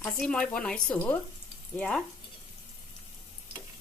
আজি মই বনাইছো ইয়া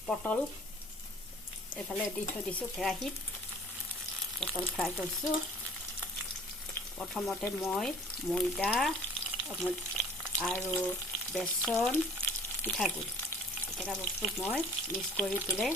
পটল এফালে দি থৈ দিছো কেৰাহীত পটল ফ্ৰাই কৰিছো প্ৰথমতে মই ময়দা আৰু বেসন পিঠাগুড়ি এটা বস্তু মই মিক্স কৰি পেলাই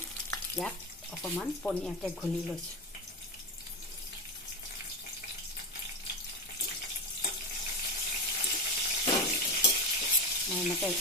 ইয়াত অকমান পনীয়াকে ঘুলি লৈছো এনেকৈ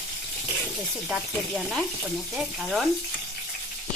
বেছি ডাঠকে দিয়া নাই এনেকৈ কাৰণ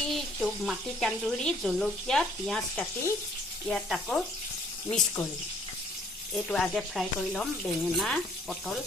এইটো মাটি কান্দুৰি জলকীয়া পিঁয়াজ কাটি ইয়াত আকৌ মিক্স কৰিম এইটো আগে ফ্ৰাই কৰি ল'ম বেঙেনা পটল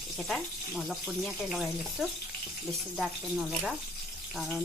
এইকেইটা মই অলপ পনীয়াকৈ লগাই লৈছোঁ বেছি ডাঠকৈ নলগাওঁ কাৰণ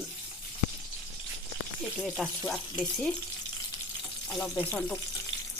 এইটো এটা সোৱাদ বেছি অলপ বেচনটো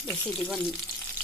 বেছি দিব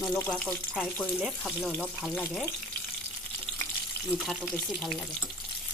নলগোৱাকৈ ফ্ৰাই কৰিলে খাবলৈ অলপ ভাল লাগে মিঠাটো বেছি ভাল লাগে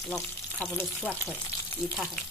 অলপ খাবলৈ সোৱাদ হয় মিঠা হয়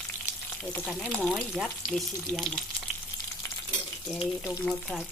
সেইটো কাৰণে মই ইয়াত বেছি দিয়া নাই এইটো মই ফ্ৰাই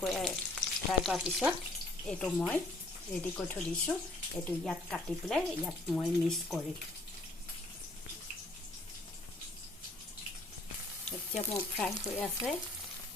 কৰাৰ পিছত এইটো মই ৰেডি কৰি থৈ দিছোঁ এইটো ইয়াত কাটি পেলাই ইয়াত মই মিক্স কৰিম এতিয়া মই ফ্ৰাই হৈ আছে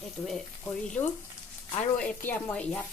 এইটো কৰিলোঁ আৰু এতিয়া মই ইয়াত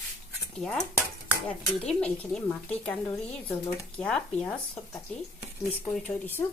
দি দিম এইখিনি মাটি কান্দুৰি জলকীয়া পিঁয়াজ চব কাটি মিক্স কৰি থৈ দিছোঁ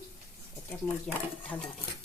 এতিয়া মই ইয়াত ঢালি দিম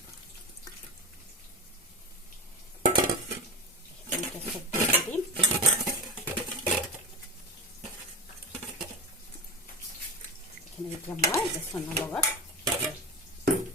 এতিয়া মই বেচনৰ লগত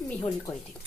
মিহলি কৰি দিম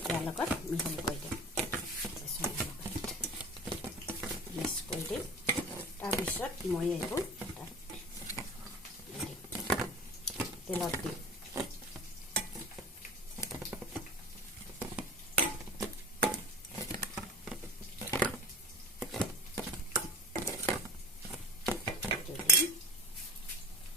ইয়াৰ লগত মিহলি কৰি দিম বেচনৰ লগত মিক্স কৰি দিম তাৰপিছত মই এইবোৰ তেলত দিম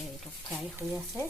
এইটো ফ্ৰাই হৈ আছে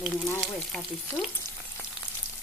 বেঙেনা আৰু এটা দিছোঁ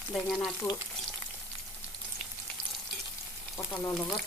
বেঙেনাটো পটলৰ লগত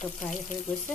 তো ফ্ৰাই হৈ গৈছে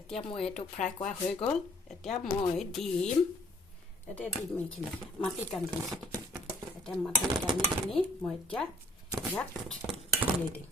এতিয়া মই এইটো ফ্ৰাই কৰা হৈ গ'ল এতিয়া মই দিম এইখিনি মাটি কান্দুৰি এতিয়া মাটি কান্দুৰিখিনি মই এতিয়া ইয়াত ঢালি দিম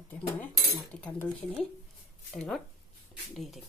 এতিয়া মই মাটি কান্দুৰিখিনি তেলত দি দিম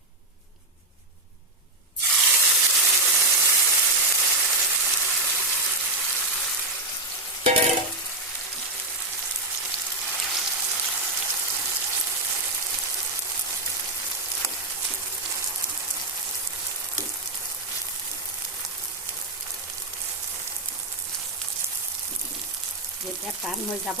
যেতিয়া টান হৈ যাব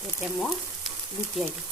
তেতিয়া মই লুটিয়াই দিম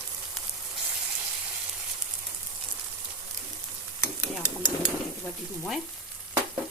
অকণমান দিম মই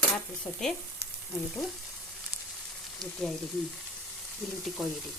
তাৰপিছতে মই এইটো লুটিয়াই দিম বিলুটি কৰি দিম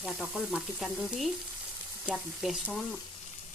ইয়াত অকল মাটি কান্দুৰি ইয়াত বেচন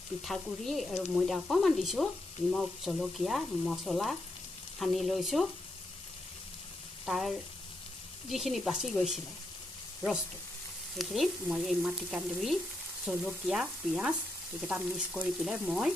পিঠাগুড়ি আৰু ময়দা অকণমান দিছোঁ নিমখ জলকীয়া মছলা সানি লৈছোঁ তাৰ যিখিনি বাচি গৈছিলে ৰসটো সেইখিনি মই এই মাটি কান্দুৰি জলকীয়া পিঁয়াজ এইকেইটা মিক্স কৰি পেলাই মই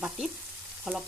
বাটিত অলপ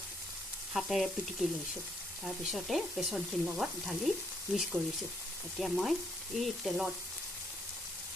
হাতেৰে পিটিকি লৈছোঁ তাৰপিছতে বেচনখিনিৰ লগত ঢালি মিক্স কৰিছোঁ এতিয়া মই এই তেলত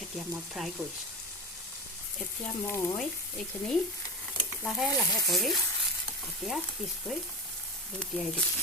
এতিয়া মই ফ্ৰাই কৰিছোঁ এতিয়া মই এইখিনি লাহে লাহে কৰি এতিয়া পিচ কৰি লুটিয়াই দিছোঁ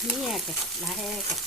ধুনীয়াকৈ লাহেকৈ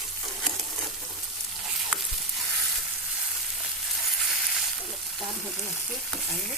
অলপ টান হৈ আছে আৰু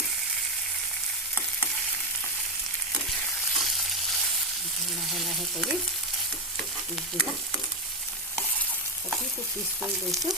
লাহে লাহে কৰি পিচবিলাক প্ৰতিটো পিচ কৰি লৈছোঁ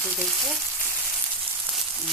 সিজি গৈছে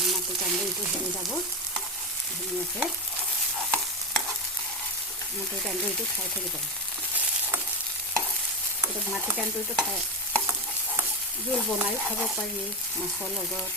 মাটি কান্দুৰিটো সিজি যাব ধুনীয়াকৈ মাটি কান্দুৰিটো খাই থাকিব এইটো মাটি কান্দুৰিটো খাই জোল বনাইও খাব পাৰি মাছৰ লগত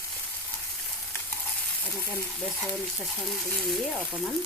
এনেকৈ বেচন চেচন দি অকণমান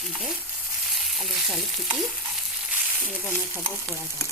এনেকৈ আলু চালু পিটিকি এই বনাই খাব পৰা যায়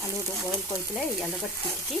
আলুটো বইল কৰি পেলাই ইয়াৰ লগত পিটিকি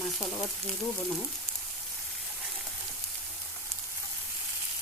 মাছৰ লগত জোলো বনাওঁ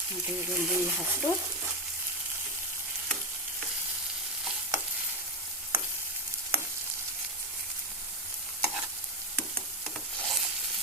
মাটি কান্দুৰি শাকটো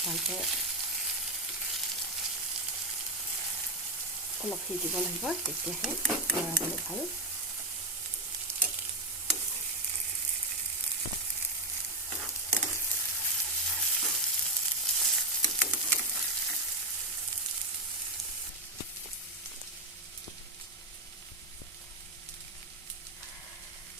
ভালকৈ অলপ সিজিব লাগিব তেতিয়াহে লৰাবলৈ ভাল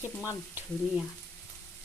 কিমান ধুনীয়া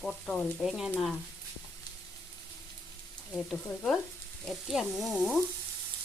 পটল বেঙেনা এইটো হৈ গ'ল এতিয়া মোৰ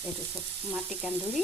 এইটো চব মাটি কান্দুৰি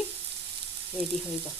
ৰেডি হৈ গ'ল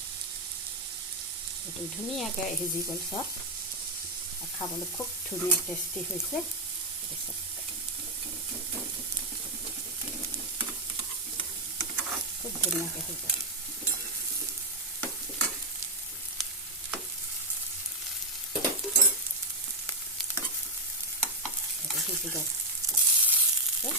এইটো ধুনীয়াকৈ সিজি গ'ল চব খাবলৈ খুব ধুনীয়া টেষ্টি হৈছে খুব ধুনীয়াকৈ হৈ গ'ল সিজি গ'ল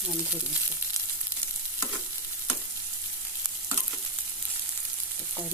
ইমান ধুনীয়াকৈ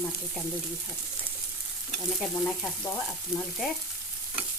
মাটি কান্দুৰি শাক এনেকৈ বনাই খাব আপোনালোকে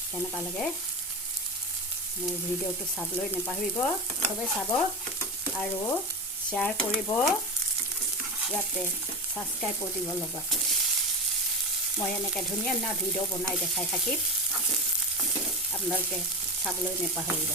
কেনেকুৱা লাগে মোৰ ভিডিঅ'টো চাবলৈ নাপাহৰিব চবেই চাব আৰু শ্বেয়াৰ কৰিব ইয়াতে ছাবস্ক্ৰাইব কৰি দিব লগত মই এনেকৈ ধুনীয়া ধুনীয়া ভিডিঅ' বনাই দেখাই থাকিম আপোনালোকে চাবলৈ নাপাহৰিব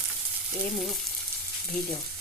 এই মোৰ ভিডিঅ'